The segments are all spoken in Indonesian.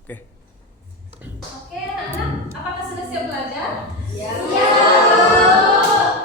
Oke. Oke, anak-anak, apakah sudah siap belajar? Ya.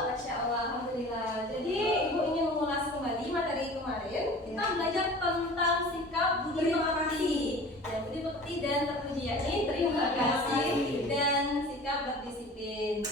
Masya Allah, Alhamdulillah. Jadi Ibu ingin mengulas kembali materi kemarin. Kita belajar tentang sikap budi pekerti. Ya, budi pekerti dan terpuji, yakni terima kasih dan sikap berdisiplin.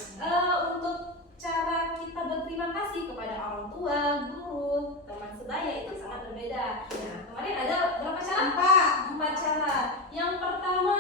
Untuk cara kita berterima kasih kepada orang tua, guru, teman sebaya itu sangat berbeda. Nah, kemarin ada berapa cara? Empat cara. Yang pertama,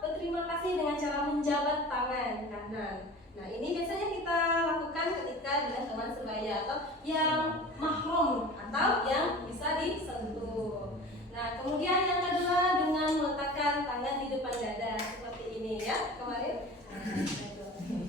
berterima kasih dengan cara menjabat tangan kanan. Nah, ini biasanya kita lakukan ketika dengan teman sebaya atau yang mahrum atau yang bisa disentuh. Nah, kemudian yang kedua dengan meletakkan tangan di depan dada seperti ini ya kemarin.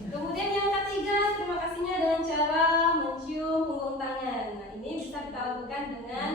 Kemudian yang ketiga, terima kasihnya dengan cara mencium punggung tangan. Nah, ini bisa kita lakukan dengan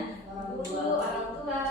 guru, orang tua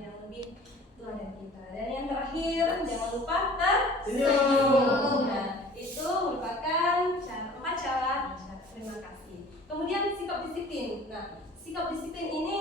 yang lebih tua dari kita. Dan yang terakhir, jangan lupa tersenyum. Nah, itu merupakan empat cara terima kasih. Kemudian sikap disiplin. Nah, sikap disiplin ini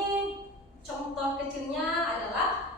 contoh kecilnya adalah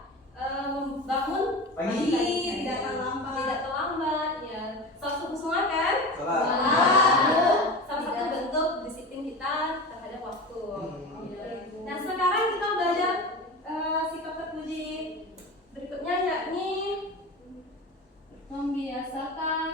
bangun pagi, tidak terlambat, ya. Salah satu semua kan? Salah satu bentuk disiplin kita terhadap waktu. Nah, sekarang kita belajar sikap terpuji berikutnya, yakni membiasakan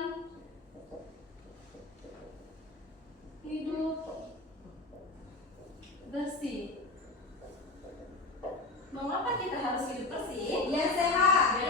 hidup bersih. Mengapa kita harus hidup bersih? Biar sehat.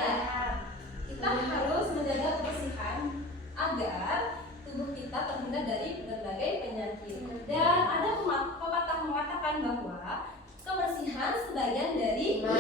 Kita harus menjaga kebersihan agar tubuh kita terhindar dari berbagai penyakit. Dan ada pepatah mengatakan bahwa kebersihan sebagian dari iman.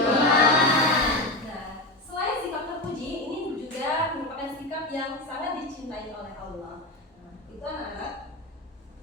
Nah, selain sikap terpuji, ini juga merupakan sikap yang sangat dicintai oleh Allah. Nah, itu anak-anak.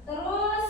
Terus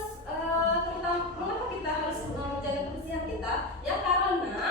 terutama mengapa kita harus menjaga kebersihan kita? Ya karena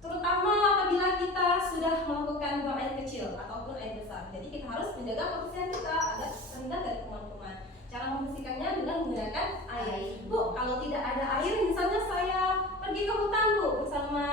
terutama apabila kita sudah melakukan buang air kecil ataupun air besar. Jadi kita harus menjaga kebersihan kita agar terhindar dari kuman-kuman. Cara membersihkannya dengan menggunakan air. Bu, kalau tidak ada air, misalnya saya pergi ke hutan, Bu, bersama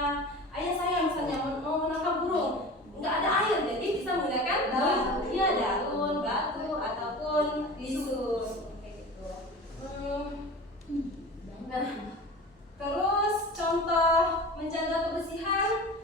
ayah saya misalnya mau menangkap burung, nggak ada air, jadi bisa menggunakan daun, batu ataupun tisu. Nah, terus contoh menjaga kebersihan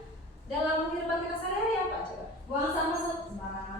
dalam kehidupan kita sehari-hari apa coba? Buang sampah sembarangan.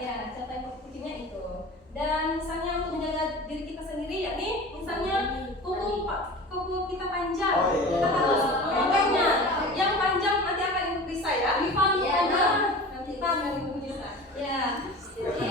Ya, contoh yang kecilnya itu. Dan misalnya untuk menjaga diri kita sendiri, yakni misalnya kuku kita panjang, kita harus memotongnya. Yang panjang nanti akan ibu periksa ya. Nanti kita akan ibu periksa. Ya, jadi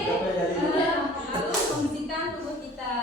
harus membersihkan tubuh kita.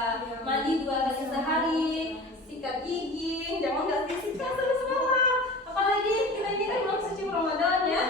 Mandi 2 kali sehari, sikat gigi, jangan nggak sikat semua. Apalagi kita ini kan belum suci Ramadan ya.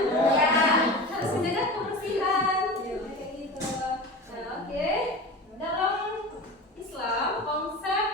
Harus menjaga kebersihan. Kayak gitu. Nah, oke. Dalam Islam, konsep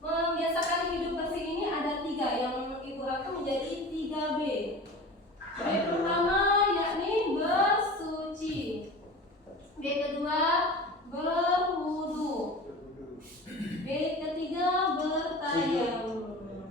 membiasakan hidup bersih ini ada 3 yang ibu rangkum menjadi 3B. B pertama yakni bersuci. B kedua berwudu. B ketiga bertayamum.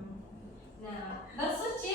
Nah, bersuci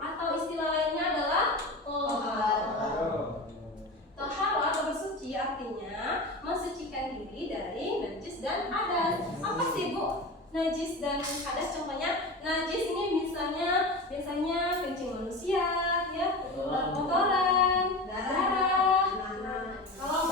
atau istilah lainnya adalah tohar. Tohar atau bersuci artinya mensucikan diri dari najis dan hadas. Apa sih Bu najis dan hadas? Contohnya najis ini biasanya kencing manusia, ya, kotoran, darah, kalau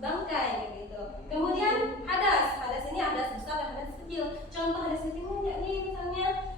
bangkai gitu. Kemudian hadas ini hadas besar dan hadas kecil. Contoh hadas kecilnya yakni misalnya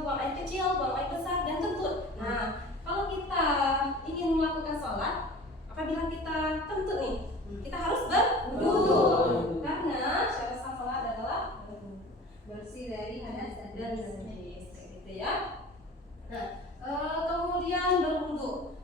buang air kecil, buang air besar dan kentut. Nah, kalau kita ingin melakukan sholat, apabila kita kentut nih, kita harus berwudu karena syarat sah sholat adalah bersih dari hadas dan najis, kayak gitu ya. Nah, kemudian berwudu.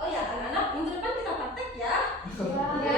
Oh ya, anak-anak, minggu depan kita praktek ya. Jadi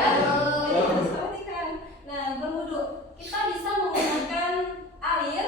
harus perhatikan. Nah, berwudu kita bisa menggunakan air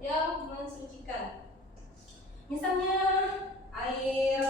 yang mensucikan. Misalnya air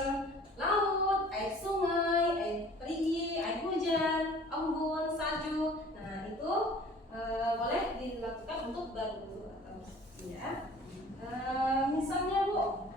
laut, air sungai, air perigi, air hujan, embun, salju. Nah, itu boleh dilakukan untuk berwudu. Ya. Misalnya Bu,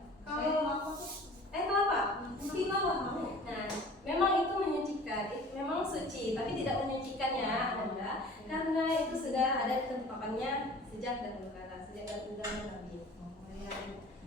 sejak dahulu kala, sejak zaman Nabi.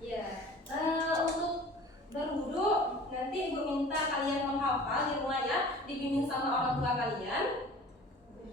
Ya, untuk berwudu nanti ibu minta kalian menghafal di rumah ya, dibimbing sama orang tua kalian.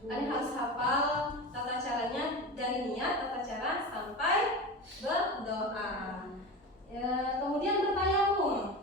Kalian harus hafal tata caranya dari niat, tata cara sampai berdoa. Ya, kemudian bertayamum.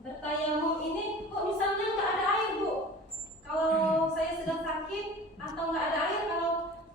Bertayamum ini kok misalnya nggak ada air bu? Kalau saya sedang sakit atau nggak ada air, kalau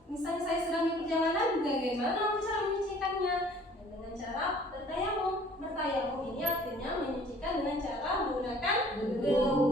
misalnya saya sedang di perjalanan, bagaimana cara menyucikannya? Dengan cara bertayamum. Bertayamum ini artinya menyucikan dengan cara menggunakan debu.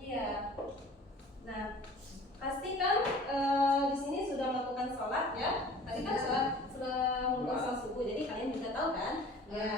Iya. Nah, pastikan di sini sudah melakukan sholat ya. Tadi kan sudah melakukan sholat subuh, jadi kalian juga tahu kan ya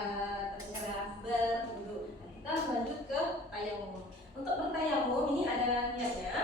cara berwudu. Nah, kita lanjut ke tayamum. Untuk bertayamum ini ada niatnya.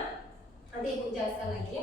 Nanti ibu jelaskan lagi.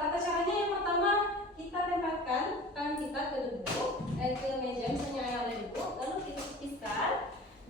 Tata caranya yang pertama, kita tempatkan tangan kita ke debu, ke meja misalnya yang ada debu, lalu kita tipiskan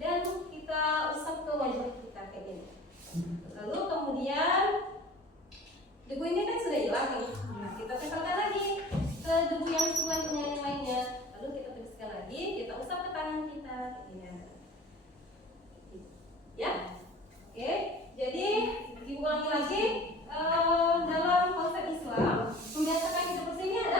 dan kita usap ke wajah kita kayak gini. Lalu kemudian debu ini kan sudah hilang nih. Nah, kita tempelkan lagi ke debu yang selanjutnya yang lainnya. Lalu kita tipiskan lagi, kita usap ke tangan kita kayak gini.